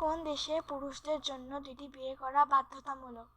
কোন দেশে পুরুষদের জন্য 2টি বিয়ে করা বাধ্যতামূলক?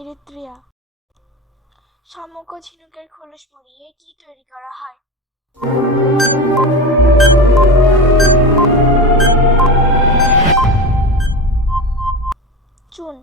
ইরিত্রিয়া। সমগ্র ঝিনুকের খোলস পরিয়ে কি তৈরি করা হয়? চুন।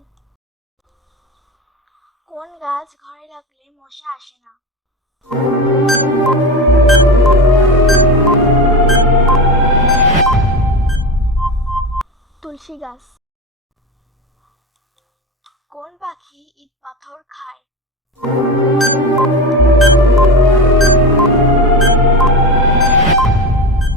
কোন গাছ ঘরে রাখলে মশা আসে না? তুলসী গাছ। কোন পাখি ইট পাথর খায়?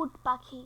উট পাখি।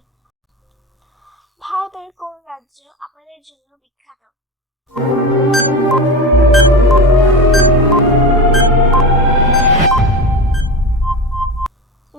ভারতের কোন রাজ্য আপেলের জন্য বিখ্যাত?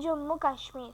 জম্মু কাশ্মীর।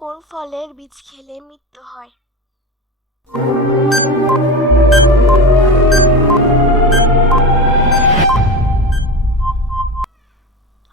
কোন ফলের বীজ খেলে মৃত্যু হয়?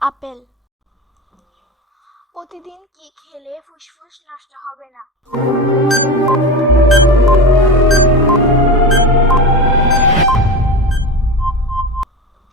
আপেল। প্রতিদিন কি খেলে ফুসফুস নষ্ট হবে না?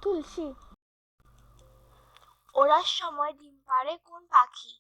তুলসী। ওড়ার সময় ডিম পাড়ে কোন পাখি?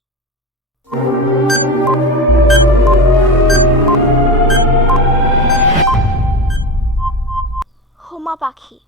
হুমা পাখি।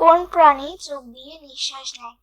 কোন প্রাণী চোখ দিয়ে নিঃশ্বাস নেয়?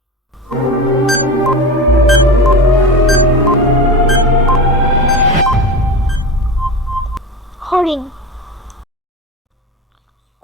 হরিণ।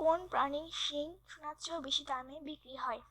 কোন প্রাণীর শিং সোনার চেয়েও বেশি দামে বিক্রি হয়?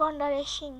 গন্ডারের শিং।